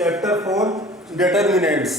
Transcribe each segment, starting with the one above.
Chapter 4 determinants.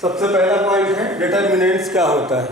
सबसे पहला point है डिटर्मिनेंट्स क्या होता है।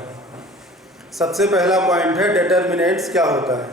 सबसे पहला पॉइंट है डिटर्मिनेंट्स क्या होता है।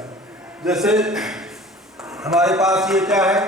जैसे हमारे पास ये क्या है,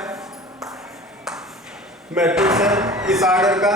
मैट्रिक्स है इस आर्डर का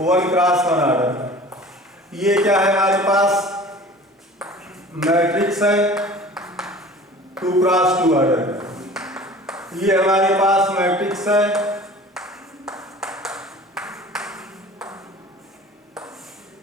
1 क्रॉस 1 आर्डर। ये क्या है हमारे पास, मैट्रिक्स है 2 क्रॉस 2 आर्डर। ये हमारे पास मैट्रिक्स है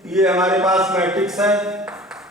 ये हमारे पास मैट्रिक्स है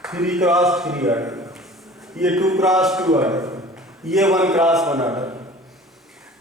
3 क्रॉस 3 आर्डर। ये 2 क्रॉस 2 आर्डर, ये 1 क्रॉस 1 आर्डर।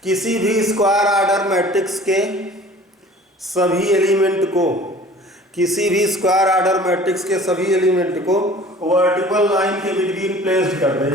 किसी भी स्क्वायर आर्डर मैट्रिक्स के सभी एलिमेंट को, किसी भी स्क्वायर आर्डर मैट्रिक्स के सभी एलिमेंट को वर्टिकल लाइन के बिटवीन प्लेस्ड कर दें।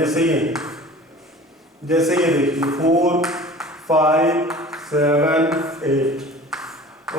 जैसे ये देखिए 4 5 7 8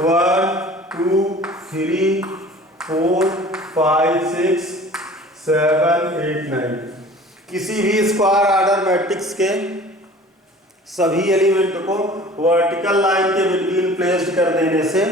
1 2 3 4 5 6 7 8 9। किसी भी स्क्वायर आर्डर मैट्रिक्स के सभी एलिमेंट को वर्टिकल लाइन के बिटवीन प्लेस्ड कर देने से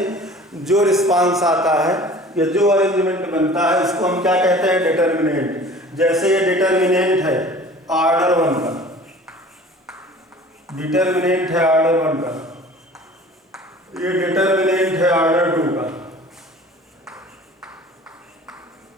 जो रिस्पांस आता है या जो अरेंजमेंट बनता है इसको हम क्या कहते हैं, डिटर्मिनेंट। जैसे ये डिटर्मिनेंट है ऑर्डर 1 का, डिटर्मिनेंट है ऑर्डर 1 का, ये डिटर्मिनेंट है ऑर्डर 2 का,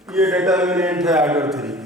ये डिटर्मिनेंट है ऑर्डर 3।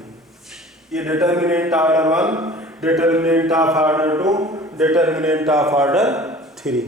ये determinant order 1, determinant of order 2, determinant of order 3।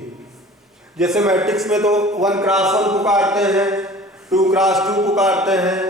जैसे मैट्रिक्स में तो 1 क्रॉस 1 पुकारते हैं, 2 क्रॉस 2 पुकारते हैं,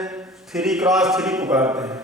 3 क्रॉस 3 पुकारते हैं।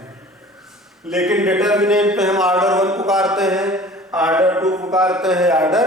लेकिन डिटर्मिनेंट में हम ऑर्डर 1 पुकारते हैं, ऑर्डर 2 पुकारते हैं, ऑर्डर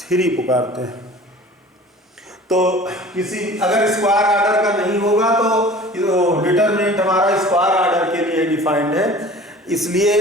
3 पुकारते हैं। तो किसी अगर स्क्वायर आर्डर का नहीं होगा तो डिटर्मिनेंट हमारा स्क्वायर आर्डर के लिए डिफाइंड है। इसलिए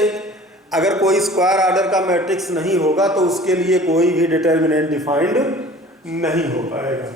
अगर कोई स्क्वायर आर्डर का मैट्रिक्स नहीं होगा तो उसके लिए कोई भी डिटर्मिनेंट डिफाइंड नहीं हो पाएगा।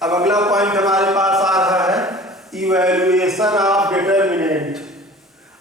अब अगला पॉइंट हमारे पास आ रहा है इवैल्यूएशन ऑफ डिटर्मिनेंट।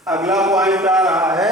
अगला पॉइंट आ रहा है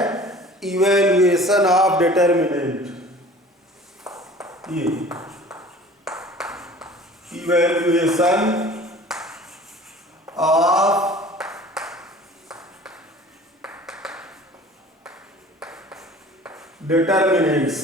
इवैल्यूएशन ऑफ डिटर्मिनेंट। ये इवैल्यूएशन ऑफ डिटर्मिनेंट्स।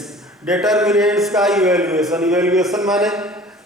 डिटर्मिनेंट्स का इवैल्यूएशन, इवैल्यूएशन माने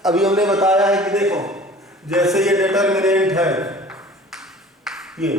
अभी हमने बताया है कि देखो जैसे ये डिटर्मिनेंट है, ये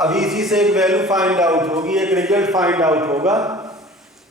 अभी इसी से एक वैल्यू फाइंड आउट होगी, एक रिजल्ट फाइंड आउट होगा।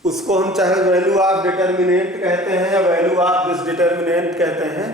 उसको हम चाहे वैल्यू ऑफ डिटर्मिनेंट कहते हैं या वैल्यू ऑफ दिस डिटर्मिनेंट कहते हैं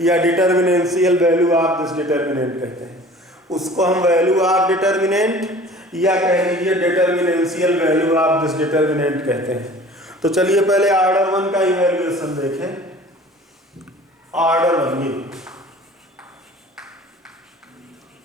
या डिटर्मिनेंशियल वैल्यू ऑफ दिस डिटर्मिनेंट कहते हैं। उसको हम वैल्यू ऑफ डिटर्मिनेंट या कह लीजिए डिटर्मिनेंशियल वैल्यू ऑफ दिस डिटर्मिनेंट कहते हैं। तो चलिए पहले ऑर्डर 1 का इवैल्यूएशन देखें। ऑर्डर 1, ये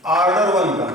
ऑर्डर 1 का,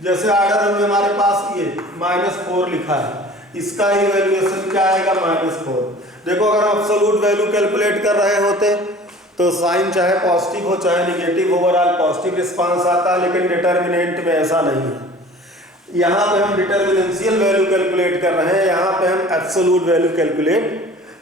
जैसे ऑर्डर 1 में हमारे पास ये -4 लिखा है, इसका इवैल्यूएशन क्या आएगा, -4। देखो अगर हम एब्सोल्यूट वैल्यू कैलकुलेट कर रहे होते तो साइन चाहे पॉजिटिव हो चाहे निगेटिव, ओवरऑल पॉजिटिव रिस्पांस आता है, लेकिन डिटर्मिनेंट में ऐसा नहीं है। यहाँ पे हम डिटर्मिनेंशियल वैल्यू कैलकुलेट कर रहे हैं, यहाँ पे हम एब्सोल्यूट वैल्यू कैलकुलेट।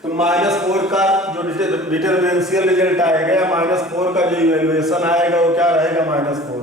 तो -4 का जो डिटर्मिनेंशियल रिजल्ट आएगा या -4 का जो इवैल्यूएशन आएगा वो क्या रहेगा, -4।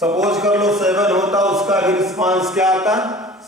सपोज कर लो 7 होता, उसका भी रिस्पांस क्या आता,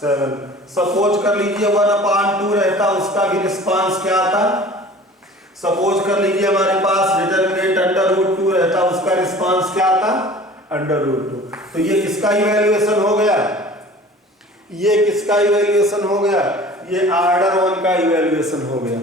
7। सपोज कर लीजिए 1/2 रहता, उसका भी रिस्पांस क्या आता। सपोज कर लीजिए हमारे पास डिटर्मिनेंट √2 रहता, उसका रिस्पांस क्या आता, √2। तो ये किसका इवैल्यूएशन हो गया, ये किसका इवैल्यूएशन हो गया, ये ऑर्डर 1 का इवैल्यूएशन हो गया।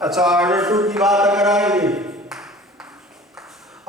अच्छा ऑर्डर 2 की बात अगर आएगी,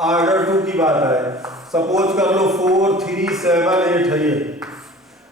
ऑर्डर 2 की बात आए, सपोज कर लो 4 3 7 8 है, ये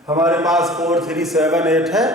हमारे पास 4 3 7 8 है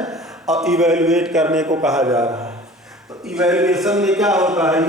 और इवैल्यूएट करने को कहा जा रहा है। तो इवैल्यूएशन में क्या होता है,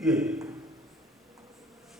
ये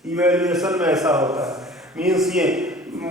इवैल्यूएशन में ऐसा होता है, मीन्स ये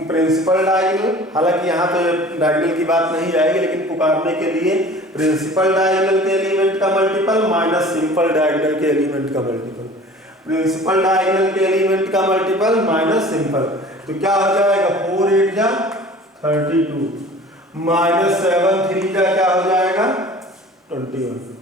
प्रिंसिपल डायगोनल, हालांकि यहाँ पे डायगोनल की बात नहीं आएगी, लेकिन पुकारने के लिए प्रिंसिपल डायगोनल के एलिमेंट का मल्टीपल माइनस सिंपल डायगोनल के एलिमेंट का मल्टीपल, प्रिंसिपल डायगोनल के एलिमेंट का मल्टीपल माइनस सिंपल। तो क्या हो जाएगा, 4 8 जा 32 -7 3 जा क्या हो 21।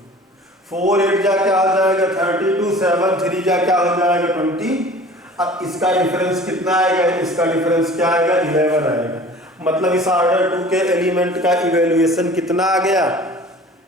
4 8 जा क्या हो जाएगा 32, 7 3 जा क्या हो जाएगा 20। अब इसका डिफरेंस कितना आएगा, इसका डिफरेंस क्या आएगा 11 आएगा। मतलब इस ऑर्डर 2 के एलिमेंट का इवैल्यूएशन कितना आ गया,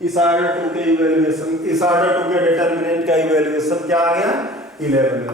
इस ऑर्डर 2 के इवैल्यूएशन, इस ऑर्डर 2 के डिटरमिनेंट का इवैल्यूएशन क्या आ गया 11।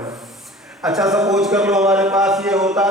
अच्छा सपोज कर लो हमारे पास ये होता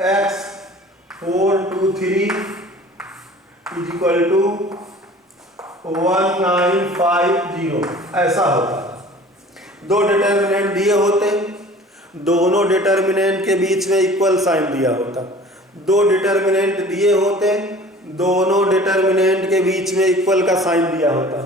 x 4 2 3 इज इक्वल टू 1950, ऐसा होता। दो डिटरमिनेंट दिए होते, दोनों डिटरमिनेंट के बीच में इक्वल साइन दिया होता। दो डिटरमिनेंट दिए होते, दोनों डिटरमिनेंट के बीच में इक्वल का साइन दिया होता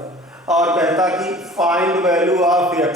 और कहता कि find value of x,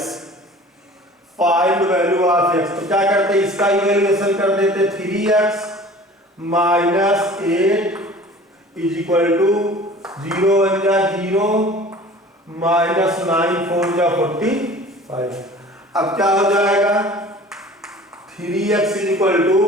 find value of x। तो क्या करते, इसका इवैल्यूएशन कर देते 3x minus 8 is equal to 0 1 जा 0 माइनस 9 4 जा 45। अब क्या हो जाएगा 3x is equal to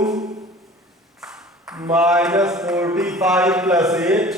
minus 45 plus 8।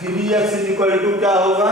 3x is equal to क्या होगा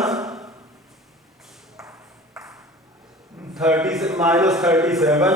minus 37।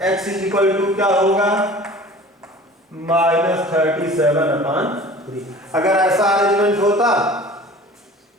x is equal to क्या होगा माइनस 37/3। अगर ऐसा अरेंजमेंट होता,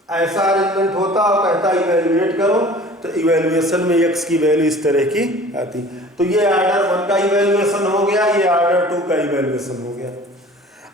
ऐसा अरेंजमेंट होता और कहता इवैल्यूएट करो, तो इवैल्यूएशन में x की वैल्यू इस तरह की आती। तो ये ऑर्डर 1 का इवैल्यूएशन हो गया, ये ऑर्डर 2 का इवैल्यूएशन हो गया।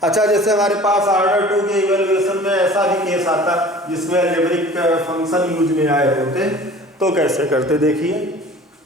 अच्छा जैसे हमारे पास ऑर्डर 2 के इवैल्यूएशन में ऐसा भी केस आता जिसमें अलजेब्रिक फंक्शन यूज में आए होते, तो कैसे करते देखिए।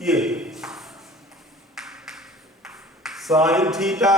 ये sine theta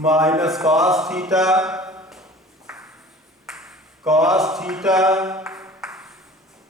minus cos theta, cos theta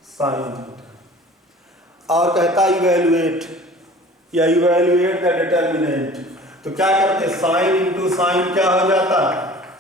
sine theta, और कहता इवैल्यूएट या इवैल्यूएट द डिटरमिनेंट। तो क्या करते, साइन इंटू साइन क्या हो जाता,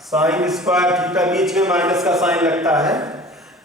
साइन स्क्वायर थीटा, बीच में माइनस का साइन लगता है,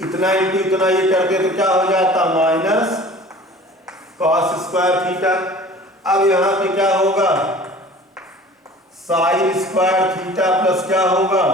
इतना इंटू इतना ये करते तो क्या हो जाता माइनस कॉस स्क्वायर थीटा। अब यहाँ पे क्या होगा साइन स्क्वायर थीटा प्लस क्या होगा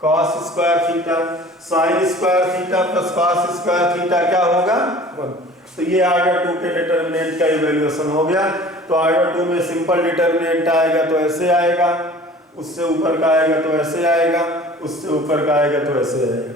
cos square theta. Sine square theta plus cos square theta क्या होगा 1। तो ये ऑर्डर 2 के डिटरमिनेंट का इवैल्यूएशन हो गया। तो ऑर्डर 2 में सिंपल डिटरमिनेंट आएगा तो ऐसे आएगा, उससे ऊपर का आएगा तो ऐसे आएगा, उससे ऊपर का आएगा तो ऐसे आएगा।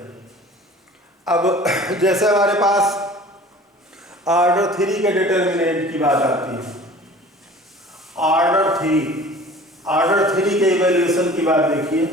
अब जैसे हमारे पास ऑर्डर 3 के डिटरमिनेंट की बात आती है, ऑर्डर 3 के इवैल्यूएशन की बात देखिए।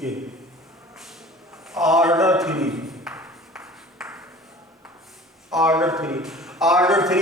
ये ऑर्डर 3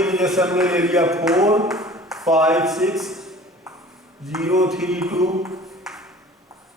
में जैसे हमने ले लिया 4 5 6 0 3 2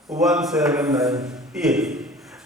1 7 9।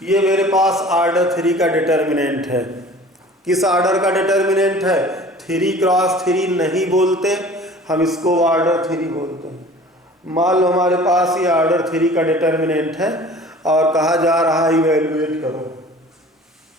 ये मेरे पास ऑर्डर 3 का डिटरमिनेंट है। किस ऑर्डर का डिटरमिनेंट है, 3 क्रॉस 3 नहीं बोलते हम, इसको ऑर्डर 3 बोलते हैं। मान लो हमारे पास ये ऑर्डर 3 का डिटरमिनेंट है और कहा जा रहा है इवैल्यूएट करो,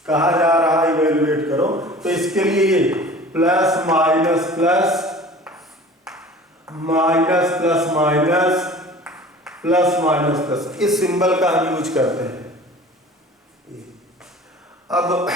कहा जा रहा है इवैल्यूएट करो। तो इसके लिए ये plus minus plus minus plus minus plus minus plus, इस सिंबल का हम यूज करते हैं। अब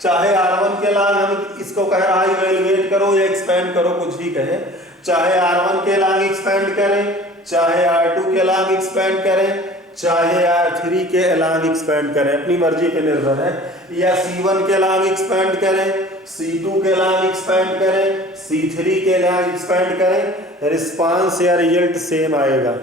चाहे R1 के लाग हम इसको कह रहा है इवैल्यूएट करो या एक्सपेंड करो, कुछ भी कहे, चाहे R1 के लाग एक्सपेंड करें, चाहे R2 के लाग एक्सपेंड करें, चाहे R3 के लाग एक्सपेंड करें, अपनी मर्जी पे निर्भर है। या C1 के लाग एक्सपेंड करें, C2 के लाग एक्सपेंड करें, C3 के लाग एक्सपेंड करें, रिस्पांस या रिजल्ट सेम आएगा।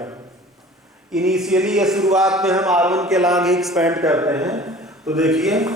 इनिशियली या शुरुआत में हम R1 के लाग एक्सपेंड करते हैं। तो देखिए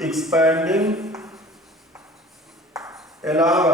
एक्सपेंडिंग अलॉन्ग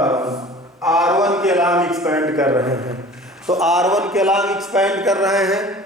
R1 के लाग एक्सपेंड कर रहे हैं। तो R1 के लाग एक्सपेंड कर रहे हैं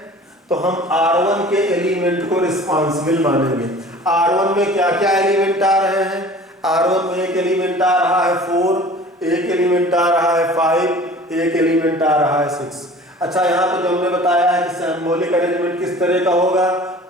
तो हम R1 के एलिमेंट को रिस्पांसिबल मानेंगे। R1 में क्या क्या एलिमेंट आ रहे हैं, R1 में एक एलिमेंट आ रहा है 4, एक एलिमेंट आ रहा है 5, एक एलिमेंट आ रहा है 6। अच्छा यहाँ पे जो हमने बताया है कि सिंबॉलिक अरेंजमेंट किस तरह का होगा,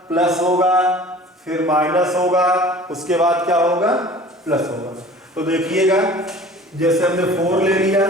प्लस होगा फिर माइनस होगा, उसके बाद क्या होगा प्लस होगा। तो देखिएगा जैसे हमने 4 ले लिया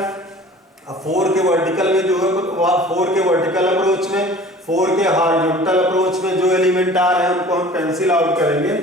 अब 4 के वर्टिकल में जो है वह 4 के वर्टिकल अप्रोच में, 4 के हॉरिजॉन्टल अप्रोच में जो एलिमेंट आ रहे हैं उनको हम कैंसिल आउट करेंगे।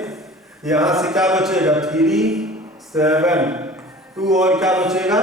यहां से क्या बचेगा 3 7 2 और क्या बचेगा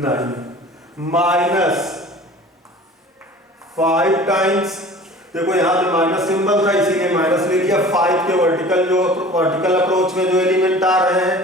9 माइनस 5 टाइम्स, देखो यहाँ पे माइनस सिंबल था इसीलिए माइनस ले लिया। 5 के वर्टिकल अप्रोच में जो एलिमेंट आ रहे हैं,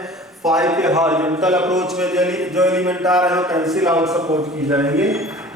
5 के हॉरिजॉन्टल अप्रोच में जो एलिमेंट आ रहे हैं कैंसिल आउट सपोज की जाएंगे।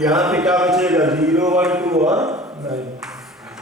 यहाँ पे क्या बचेगा 0 1 2 और 9।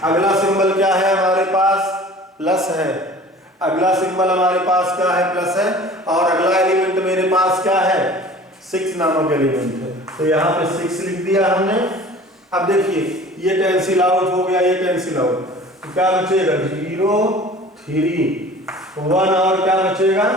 अगला सिंबल क्या है हमारे पास प्लस है, अगला सिंबल हमारे पास क्या है प्लस है, और अगला एलिमेंट मेरे पास क्या है 6 नामक एलिमेंट है, तो यहाँ पे 6 लिख दिया हमने। अब देखिए ये कैंसिल आउट हो गया, ये कैंसिल आउट, तो क्या बचेगा 0 3 1 और क्या बचेगा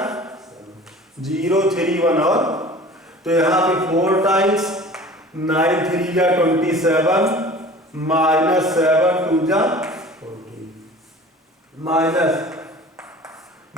0 3 1 और, तो यहाँ पे 4 टाइम्स 9 3 जा 27 माइनस 7 2 जा 14 माइनस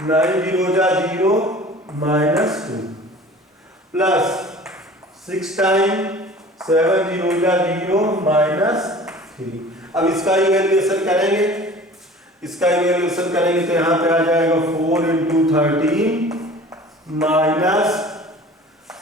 9 0 जा 0 माइनस 2 प्लस 6 टाइम 7 0 जा 0 माइनस 3। अब इसका इवैल्यूएशन करेंगे, इसका इवैल्यूएशन करेंगे तो यहाँ पे आ जाएगा 4 × 13 माइनस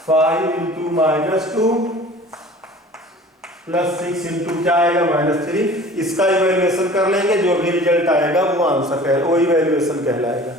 5 × माइनस 2 प्लस 6 × क्या आएगा -3। इसका इवैल्यूएशन कर लेंगे, जो भी रिजल्ट आएगा वो आंसर वो इवैल्यूएशन कहलाएगा।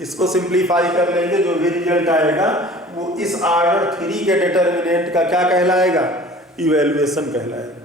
इसको सिंप्लीफाई कर लेंगे, जो भी रिजल्ट आएगा वो इस ऑर्डर 3 के डिटरमिनेंट का क्या कहलाएगा इवैल्यूएशन कहलाएगा।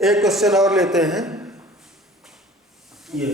एक क्वेश्चन और लेते हैं, ये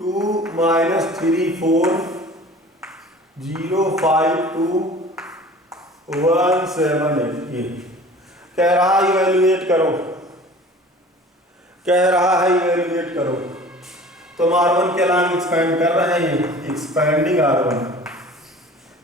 2 - 3 4 0 5 2 1 7 8 ये कह रहा इवैल्यूएट करो, कह रहा है इवैल्यूएट करो। तो हम R1 के अलांग एक्सपेंड कर रहे हैं, expanding R1,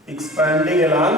expanding along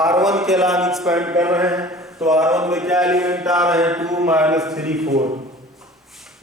R1 के अलांग एक्सपेंड कर रहे हैं। तो R1 में क्या एलिमेंट आ रहे हैं 2 - 3 4,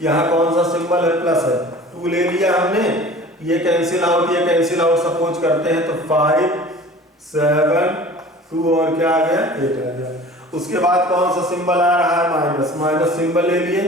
यहाँ कौन सा सिंबल है प्लस है, 2 ले लिया हमने, ये कैंसिल आउट, ये कैंसिल आउट सपोज करते हैं तो 5 7 2 और क्या आ गया 8 आ गया। उसके बाद कौन सा सिंबल आ रहा है माइनस, माइनस सिंबल ले लिए,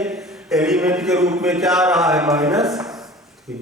एलिमेंट के रूप में क्या आ रहा है -3।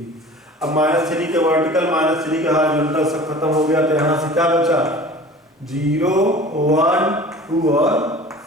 अब -3 के वर्टिकल -3 के हॉरिजॉन्टल सब खत्म हो गया, तो यहाँ से क्या बचा 0 1 2 और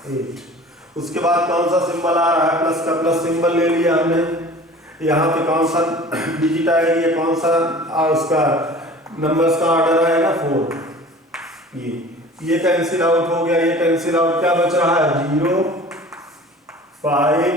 8। उसके बाद कौन सा सिंबल आ रहा है प्लस का, प्लस सिंबल ले लिया हमने। यहाँ पे कौन सा डिजिट आएगी, कौन सा उसका नंबर्स का ऑर्डर आएगा 4। ये कैंसिल आउट हो गया, ये कैंसिल आउट, क्या बच रहा है 0 5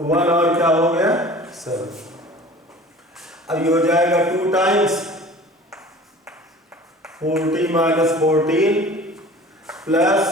1 और क्या हो गया 7। अब ये हो जाएगा 2 टाइम्स 40 - 14 प्लस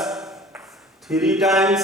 3 टाइम्स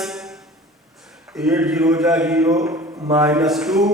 8 0 जा 0 -2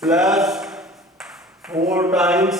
प्लस 4 टाइम्स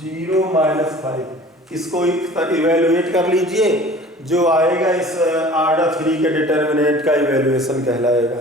0 -5। इसको इवैल्यूएट कर लीजिए, जो आएगा इस ऑर्डर 3 के डिटरमिनेंट का इवैल्यूएशन कहलाएगा।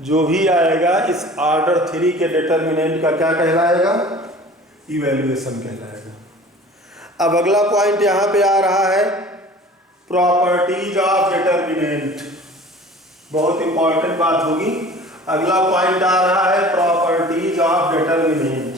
जो भी आएगा इस ऑर्डर 3 के डिटरमिनेंट का क्या कहलाएगा इवैल्यूएशन कहलाएगा। अब अगला पॉइंट यहाँ पे आ रहा है प्रॉपर्टीज ऑफ डिटरमिनेंट, बहुत इंपॉर्टेंट बात होगी। अगला पॉइंट आ रहा है प्रॉपर्टीज ऑफ डिटरमिनेंट।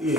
ये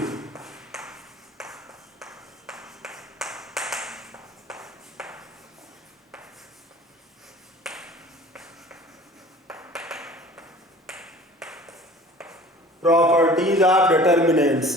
प्रॉपर्टीज ऑफ डिटरमिनेंट्स।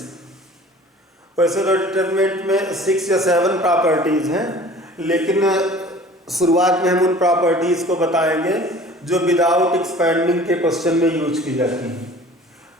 वैसे तो डिटरमिनेंट में 6 या 7 प्रॉपर्टीज हैं, लेकिन शुरुआत में हम उन प्रॉपर्टीज को बताएंगे जो विदाउट एक्सपेंडिंग के क्वेश्चन में यूज की जाती हैं,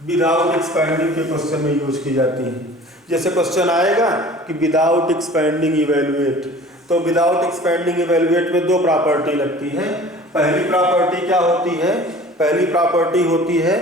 विदाउट एक्सपेंडिंग के क्वेश्चन में यूज की जाती हैं। जैसे क्वेश्चन आएगा कि विदाउट एक्सपेंडिंग इवैल्यूएट, तो विदाउट एक्सपेंडिंग इवैल्यूएट में 2 प्रॉपर्टी लगती हैं। पहली प्रॉपर्टी क्या होती है, पहली प्रॉपर्टी होती है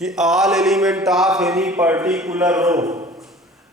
कि all element of any particular row,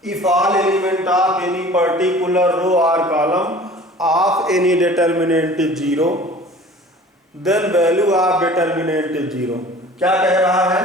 if all element of any particular row or column of any determinant is 0, then value of determinant is zero. क्या कह रहा है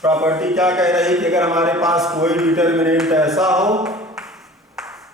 प्रॉपर्टी, क्या कह रही है कि अगर हमारे पास कोई डिटर्मिनेंट ऐसा हो,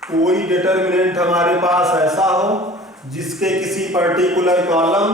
कोई डिटर्मिनेंट हमारे पास ऐसा हो जिसके किसी पर्टिकुलर कॉलम,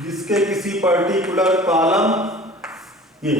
जिसके किसी पर्टिकुलर कॉलम, ये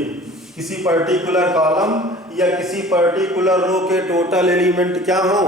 किसी पर्टिकुलर कॉलम या किसी पर्टिकुलर रो के टोटल एलिमेंट क्या हो,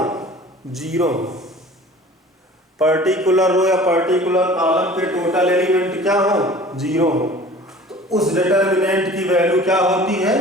जीरो। पर्टिकुलर रो या पर्टिकुलर कॉलम के टोटल एलिमेंट क्या हो, जीरो हो, तो उस डिटर्मिनेंट की वैल्यू क्या होती है,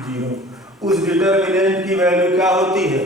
जीरो। उस डिटर्मिनेंट की वैल्यू क्या होती है,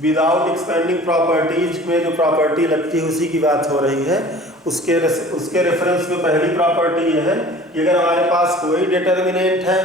विदाउट एक्सपेंडिंग प्रॉपर्टीज में जो प्रॉपर्टी लगती है उसी की बात हो रही है। उसके रेफरेंस में पहली प्रॉपर्टी यह है कि अगर हमारे पास कोई डिटर्मिनेंट है,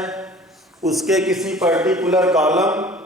उसके किसी पर्टिकुलर कॉलम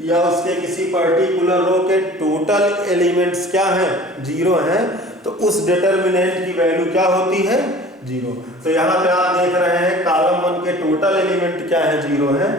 या उसके किसी पर्टिकुलर रो के टोटल एलिमेंट्स क्या हैं, जीरो हैं, तो उस डिटर्मिनेंट की वैल्यू क्या होती है, जीरो। तो यहाँ पे आप देख रहे हैं कॉलम 1 के टोटल एलिमेंट क्या है, जीरो है।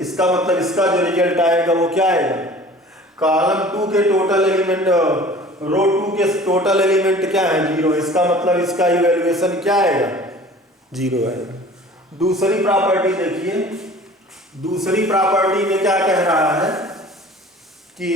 इसका मतलब इसका जो रिजल्ट आएगा वो क्या आएगा, कॉलम 2 के टोटल एलिमेंट, रो 2 के टोटल एलिमेंट क्या है, जीरो। इसका मतलब इसका इवैल्यूएशन क्या आएगा, जीरो आएगा। दूसरी प्रॉपर्टी देखिए, दूसरी प्रॉपर्टी में क्या कह रहा है कि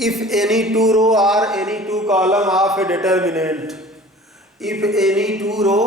if any two row or any two column of a determinant, if any two row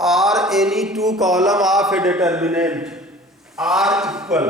or any two column of a determinant are equal,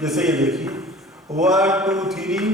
जैसे ये देखिए 1 2 3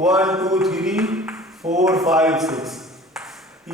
1 2 3 4 5 6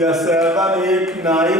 या 7 8 9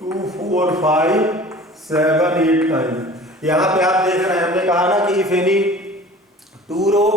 2 4 5 7 8 9। यहाँ पे आप देख रहे हैं, हमने कहा ना कि इफ एनी टू रो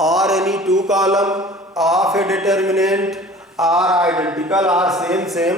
और any two column of a determinant are identical or same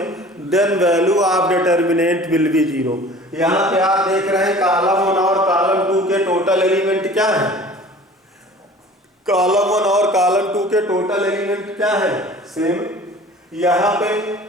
then value of determinant will be zero. यहाँ पे आप देख रहे हैं कॉलम 1 और कॉलम 2 के टोटल एलिमेंट क्या है, कॉलम 1 और कॉलम 2 के टोटल एलिमेंट क्या है, सेम। यहाँ पे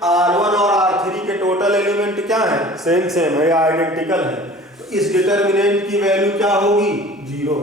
R1 और R3 के टोटल एलिमेंट क्या है, सेम है या आइडेंटिकल है। इस डिटर्मिनेंट की वैल्यू क्या होगी, जीरो,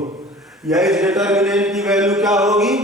या इस डिटर्मिनेंट की वैल्यू क्या होगी,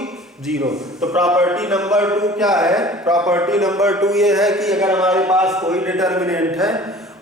जीरो। तो प्रॉपर्टी नंबर 2 क्या है, प्रॉपर्टी नंबर 2 ये है कि अगर हमारे पास कोई डिटर्मिनेंट है,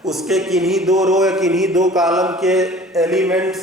उसके किन्हीं दो रो या किन्हीं दो कॉलम के एलिमेंट्स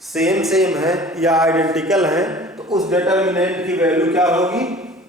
सेम है या आइडेंटिकल हैं, तो उस डिटर्मिनेंट की वैल्यू क्या होगी,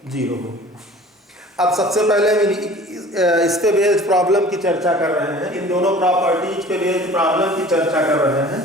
जीरो होगी। अब सबसे पहले इस पे बेस्ड प्रॉब्लम की चर्चा कर रहे हैं, इन दोनों प्रॉपर्टीज पे बेस्ड प्रॉब्लम की चर्चा कर रहे हैं।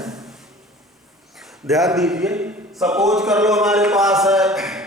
ध्यान दीजिए, सपोज कर लो हमारे पास है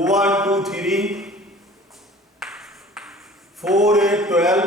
1 2 3 4 8 12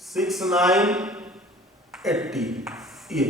6 9 80 ये,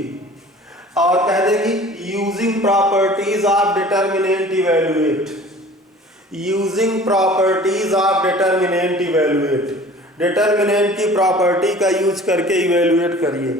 और कह दे कि using properties of determinant evaluate, using properties of determinant evaluate, determinant की प्रॉपर्टी का यूज करके इवैल्यूएट करिए।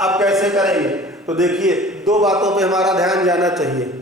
अब कैसे करेंगे, तो देखिए दो बातों पे हमारा ध्यान जाना चाहिए।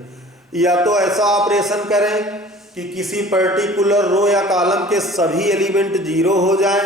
या तो ऐसा ऑपरेशन करें कि किसी पर्टिकुलर रो या कॉलम के सभी एलिमेंट जीरो हो जाए,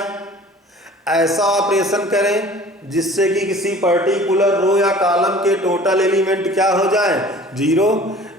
ऐसा ऑपरेशन करें जिससे कि किसी पर्टिकुलर रो या कॉलम के टोटल एलिमेंट क्या हो जाए, जीरो,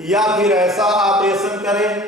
या फिर ऐसा ऑपरेशन करें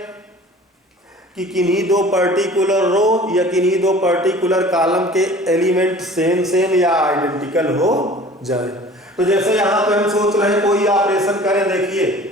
कि किन्हीं दो पर्टिकुलर रो या किन्हीं दो पर्टिकुलर कॉलम के एलिमेंट सेम या आइडेंटिकल हो जाए। तो जैसे यहाँ पे हम सोच रहे हैं कोई ऑपरेशन करें, देखिए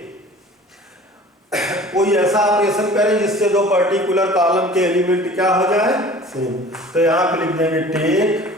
कोई ऐसा ऑपरेशन करें जिससे दो पर्टिकुलर कॉलम के एलिमेंट क्या हो जाए, सेम। तो यहाँ पे लिख देंगे टेक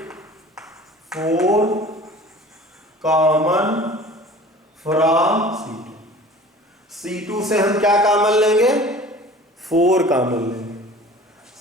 4 कॉमन फ्रॉम C2 से हम क्या कॉमन लेंगे, 4 कॉमन लेंगे।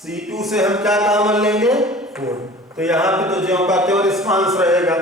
C2 से हम क्या कॉमन लेंगे, 4। तो यहाँ पे तो ज्यों का त्यों रिस्पांस रहेगा,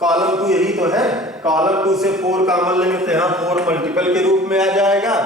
कॉलम 2 यही तो है, कॉलम 2 से 4 कॉमन लेंगे तो यहाँ 4 मल्टीपल के रूप में आ जाएगा।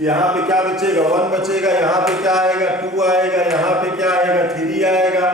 यहाँ पे क्या बचेगा, 1 बचेगा, यहाँ पे क्या आएगा, 2 आएगा, यहाँ पे क्या आएगा, 3 आएगा,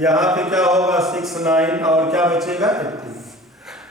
यहाँ पे क्या होगा 6 9 और क्या बचेगा 80।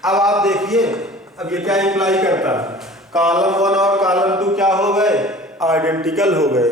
अब आप देखिए, अब ये क्या इंप्लाई करता है, कॉलम 1 और कॉलम 2 क्या हो गए, आइडेंटिकल हो गए।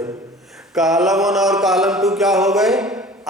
कॉलम 1 और कॉलम 2 क्या हो गए,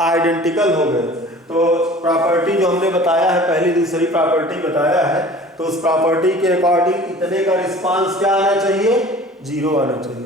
आइडेंटिकल हो गए। तो प्रॉपर्टी जो हमने बताया है, पहली दूसरी प्रॉपर्टी बताया है, तो उस प्रॉपर्टी के अकॉर्डिंग इतने का रिस्पांस क्या आना चाहिए, जीरो आना चाहिए।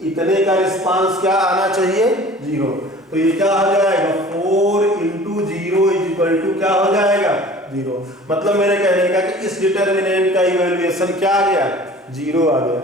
इतने का रिस्पांस क्या आना चाहिए? 0। तो ये क्या हो जाएगा? 4 इंटू 0 इज इक्वल टू क्या हो जाएगा? 0। मतलब मेरे कहने का कि इस डिटर्मिनेंट का इवैल्यूएशन क्या आ गया? 0 आ गया।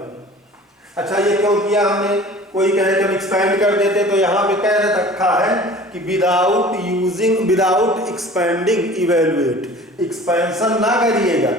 अच्छा ये क्यों किया हमने? कोई कहे कि हम एक्सपेंड कर देते, तो यहाँ पे कह रखा है कि विदाउट एक्सपेंडिंग इवैल्यूएट, एक्सपेंशन ना करिएगा।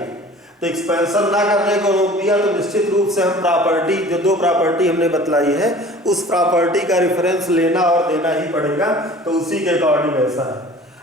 तो एक्सपेंशन ना करने को रोक दिया तो निश्चित रूप से हम प्रॉपर्टी, जो दो प्रॉपर्टी हमने बतलाई है, उस प्रॉपर्टी का रेफरेंस लेना और देना ही पड़ेगा। तो उसी के अकॉर्डिंग ऐसा है।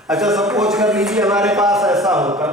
अच्छा सपोज कर लीजिए हमारे पास ऐसा होता,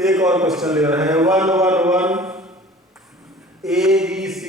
एक और क्वेश्चन ले रहे हैं, 1 1 1 ABC,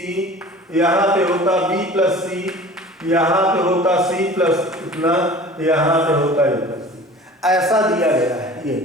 यहाँ पे होता B प्लस सी, यहाँ पे होता C प्लस इतना, यहाँ पे होता A प्लस सी, ऐसा दिया गया है ये।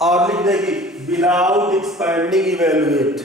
और लिख देगी without expanding evaluate,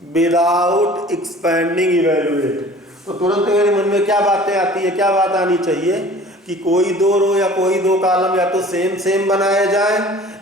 without expanding evaluate. तो तुरंत मेरे मन में क्या बातें आती है, क्या बात आनी चाहिए कि कोई दो रो या कोई दो कॉलम या तो सेम बनाए जाए,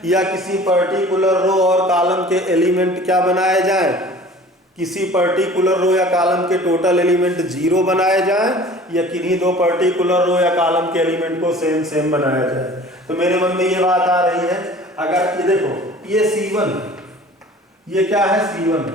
या किसी पर्टिकुलर रो और कॉलम के एलिमेंट क्या बनाए जाए, किसी पर्टिकुलर रो या कॉलम के टोटल एलिमेंट 0 बनाए जाए, या किन्हीं दो पर्टिकुलर रो या कॉलम के एलिमेंट को सेम बनाया जाए। तो मेरे मन में ये बात आ रही है, अगर ये देखो ये C1, ये क्या है? C1,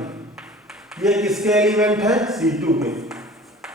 ये किसके एलिमेंट है? C2 के।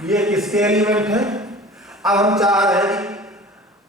ये किसके एलिमेंट है? अब हम चाह रहे हैं कि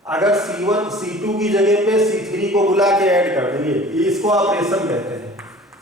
अगर C1 C2 की जगह पे C3 को बुला के ऐड कर देंगे, इसको ऑपरेशन कहते हैं।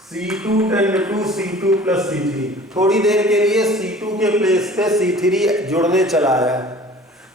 C2 tend to C2 plus C3, थोड़ी देर के लिए C2 के प्लेस पे C3 जोड़ने चला आया,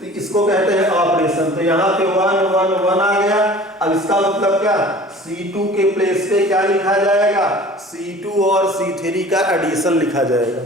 तो इसको कहते हैं ऑपरेशन। तो यहाँ पे 1 1 1 आ गया। अब इसका मतलब क्या? C2 के प्लेस पे क्या लिखा जाएगा? C2 और C3 का एडिशन लिखा जाएगा।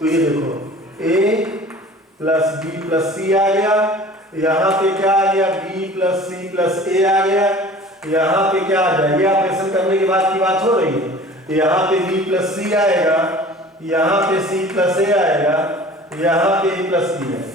तो ये देखो A plus B plus C आ गया, यहाँ पे क्या आ गया? B plus C plus A आ गया, यहाँ पे क्या आ जाएगा? ये ऑपरेशन करने के बाद की बात हो रही है। यहाँ पे B प्लस C आएगा, यहाँ पे C प्लस A आएगा, यहाँ पे A प्लस B आएगा।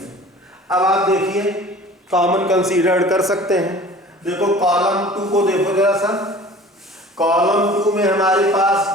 अब आप देखिए कॉमन कंसीडर कर सकते हैं। देखो कॉलम 2 को देखो जरा सा, कॉलम 2 में हमारे पास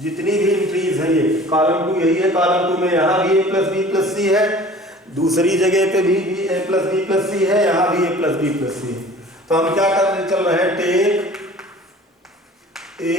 जितनी भी एंट्रीज है, ये कॉलम 2 यही है, कॉलम 2 में यहाँ भी A plus B plus C है, दूसरी जगह पे भी A plus B plus C है, यहाँ भी A plus B plus C है। तो हम क्या करने चल रहे हैं? Take A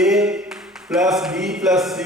plus B plus C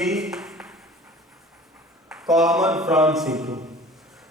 common from C2।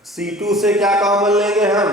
C2 से क्या कॉमन लेंगे हम?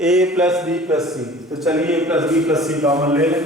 A plus B plus C। तो चलिए A plus B plus C common ले लें।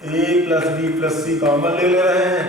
A plus B plus C common ले रहे हैं।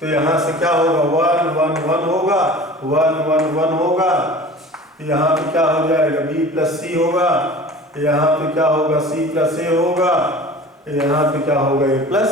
तो यहाँ से क्या होगा? 1 1 1 होगा, 1 1 1 होगा, यहाँ पे क्या हो जाएगा? B प्लस C होगा, यहाँ पे क्या होगा? C प्लस A होगा, यहाँ पे क्या होगा? A plus.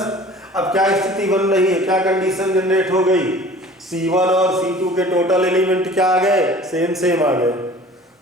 अब क्या स्थिति बन रही है, क्या कंडीशन जनरेट हो गई? C1 और C2 के टोटल एलिमेंट क्या आ गए? सेम आ गए।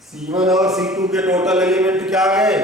C1 और C2 के टोटल एलिमेंट क्या आ गए?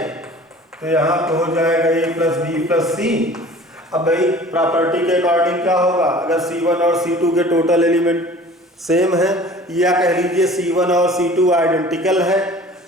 तो यहाँ पे हो जाएगा A plus B plus C। अब भाई प्रॉपर्टी के अकॉर्डिंग क्या होगा? अगर C1 और C2 के टोटल एलिमेंट सेम है, या कह लीजिए C1 और C2 आइडेंटिकल है,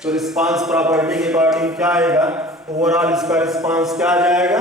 तो रिस्पांस प्रॉपर्टी के अकॉर्डिंग क्या आएगा? ओवरऑल इसका रिस्पांस क्या आ जाएगा?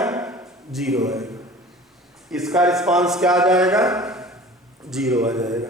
0 आएगा। इसका रिस्पांस क्या आ जाएगा? 0 आ जाएगा।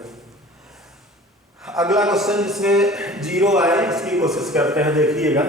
अगला क्वेश्चन जिसमें 0 आए इसकी कोशिश करते हैं, देखिएगा।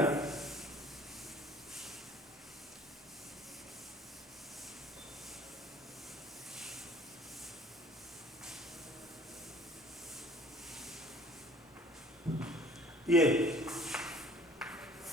ये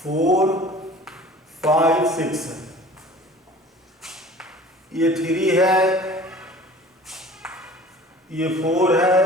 4 5 6 है, ये 3 है, ये 4 है,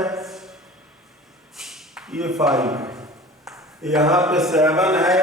ये 5 है, यहाँ पे 7 है,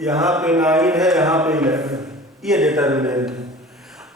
यहाँ पे 9 है, यहाँ पे 11 है। ये डिटर्मिनेंट है।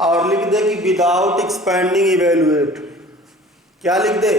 और लिख दे कि विदाउट एक्सपेंडिंग इवेल्युएट। क्या लिख दे?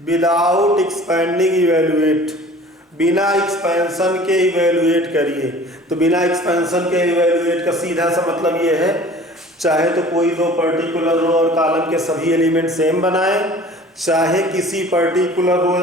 विदाउट एक्सपेंडिंग इवेल्युएट, बिना एक्सपेंशन के इवेल्युएट करिए। तो बिना एक्सपेंशन के इवेल्युएट का सीधा सा मतलब ये है, चाहे तो कोई दो पर्टिकुलर रो और कॉलम के सभी एलिमेंट सेम बनाएं, चाहे किसी पर्टिकुलर रो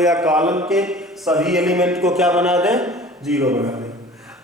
या कॉलम के, सभी एलिमेंट को क्या बना दें? 0 बना दें।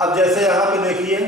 अब जैसे यहाँ पे देखिए,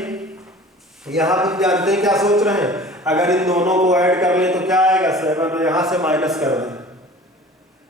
यहाँ पे जानते हैं क्या सोच रहे हैं? अगर इन दोनों को ऐड कर लें तो क्या आएगा? 7। तो यहाँ से माइनस कर दें,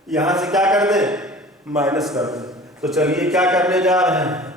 यहां से क्या कर दें, माइनस कर दें। तो चलिए क्या करने जा रहे हैं,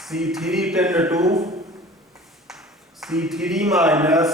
C3 tend to C3 minus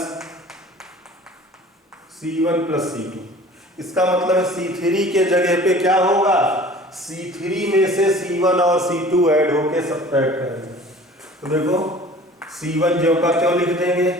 C1 plus C2। इसका मतलब है C3 के जगह पे क्या होगा, C3 में से C1 और C2 ऐड होके सब्ट्रैक्ट करेंगे। तो देखो C1 ज्यों का त्यों लिख देंगे,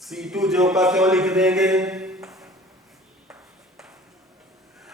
C2 ज्यों का त्यों लिख देंगे।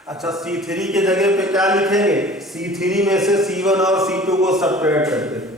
अच्छा C3 के जगह पे क्या लिखेंगे, C3 में से C1 और C2 को सब्ट्रैक्ट कर देंगे।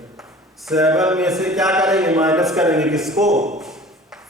7 में से क्या करेंगे, माइनस करेंगे, किसको,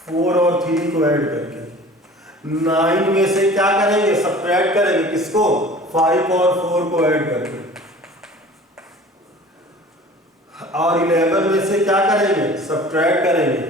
4 और 3 को ऐड करके। 9 में से क्या करेंगे, सब्ट्रैक्ट करेंगे, किसको, 5 और 4 को ऐड करके। और 11 में से क्या करेंगे, सब्ट्रैक्ट करेंगे,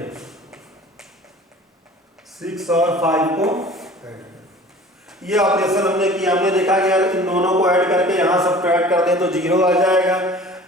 6 और 5 को ऐड करेंगे। ये ऑपरेशन हमने किया, हमने देखा कि यार इन दोनों को ऐड करके यहाँ सब्ट्रैक्ट कर दें तो 0 आ जाएगा,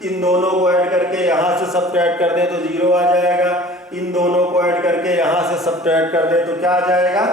इन दोनों को ऐड करके यहाँ से सब्ट्रैक्ट कर दें तो 0 आ जाएगा, इन दोनों को ऐड करके यहाँ से सब्ट्रैक्ट कर दें तो क्या आ जाएगा,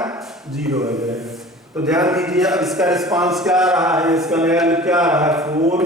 0 आ जाएगा। तो ध्यान दीजिए अब इसका रिस्पांस क्या आ रहा है, इसका वैल्यू क्या आ रहा है, 4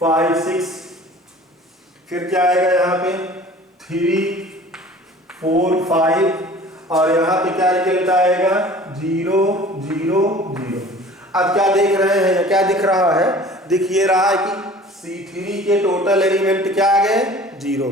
5 6, फिर क्या आएगा यहाँ पे 3 4 5 और यहाँ पे क्या रिजल्ट आएगा, 0 0 0। अब क्या देख रहे हैं, क्या दिख रहा है, दिख ये रहा है कि C3 के टोटल एलिमेंट क्या आ गए, 0।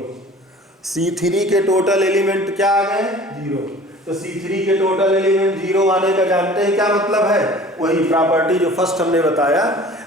C3 के टोटल एलिमेंट क्या आ गए, 0। तो C3 के टोटल एलिमेंट 0 आने का जानते हैं क्या मतलब है, वही प्रॉपर्टी जो फर्स्ट हमने बताया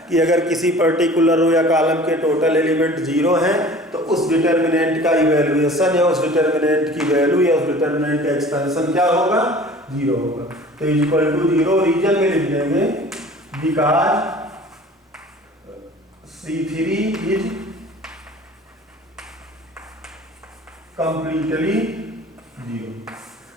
कि अगर किसी पर्टिकुलर रो या कॉलम के टोटल एलिमेंट 0 हैं तो उस डिटर्मिनेंट का इवैल्यूएशन या उस डिटर्मिनेंट की वैल्यू या उस डिटर्मिनेंट का एक्सपेंशन क्या होगा, 0 होगा। तो इक्वल टू 0 रीजन में लिख देंगे because C3 is completely 0,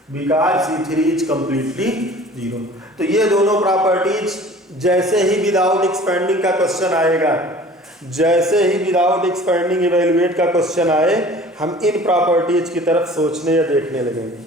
because C3 is completely 0। तो ये दोनों प्रॉपर्टीज जैसे ही विदाउट एक्सपेंडिंग का क्वेश्चन आएगा, जैसे ही विदाउट एक्सपेंडिंग इवैल्यूएट का क्वेश्चन आए, हम इन प्रॉपर्टीज की तरफ सोचने या देखने लगेंगे।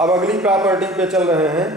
अब अगली प्रॉपर्टी पे चल रहे हैं।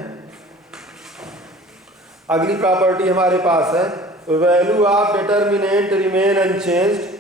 अगली प्रॉपर्टी हमारे पास है value of determinant remain unchanged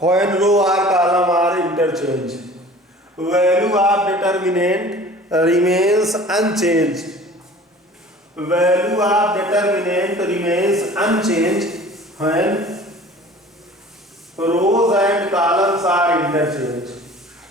when row or column are interchanged। Value of determinant remains unchanged। Value of determinant remains unchanged when rows and columns are interchanged।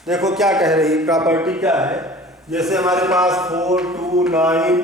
देखो क्या कह रही प्रॉपर्टी क्या है, जैसे हमारे पास 4 2 9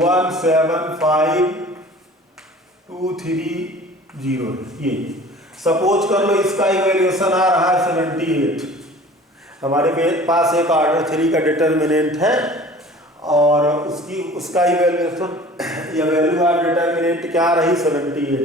1 7 5 2 3 0 ये सपोज कर लो इसका इवैल्यूएशन आ रहा है 78। हमारे पास एक ऑर्डर 3 का डिटर्मिनेंट है और उसका इवैल्यूएशन या वैल्यू ऑफ डिटर्मिनेंट क्या रही 78।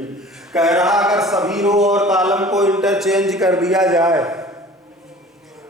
कह रहा अगर सभी रो और कॉलम को इंटरचेंज कर दिया जाए,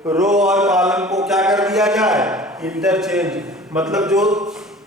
रो और कॉलम को क्या कर दिया जाए, इंटरचेंज, मतलब जो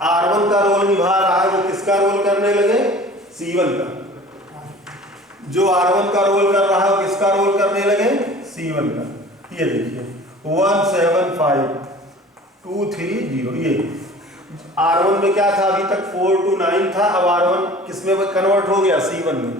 R1 का रोल निभा रहा है वो किसका रोल करने लगे, C1 का। जो R1 का रोल कर रहा है किसका रोल करने लगे, C1 का। ये देखिए 1 7 5 2 3 0। ये R1 में क्या था, अभी तक 4 to 9 था, अब R1 किसमें कन्वर्ट हो गया, C1 में।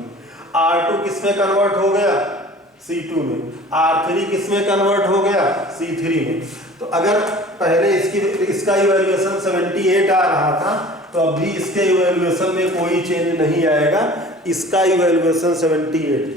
R2 किसमें कन्वर्ट हो गया, C2 में। R3 किसमें कन्वर्ट हो गया, C3 में। तो अगर पहले इसका इवैल्यूएशन 78 आ रहा था तो अभी इसके इवैल्यूएशन में कोई चेंज नहीं आएगा, इसका इवैल्यूएशन 78।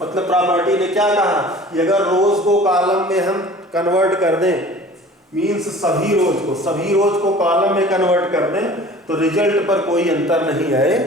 मतलब प्रॉपर्टी ने क्या कहा कि अगर रोज को कॉलम में हम कन्वर्ट कर दें, मींस सभी रोज को कॉलम में कन्वर्ट कर दें तो रिजल्ट पर कोई अंतर नहीं आए।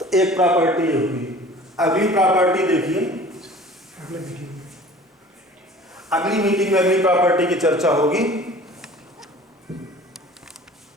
तो एक प्रॉपर्टी ये हुई। अगली प्रॉपर्टी देखिए, अगली मीटिंग में अगली प्रॉपर्टी की चर्चा होगी।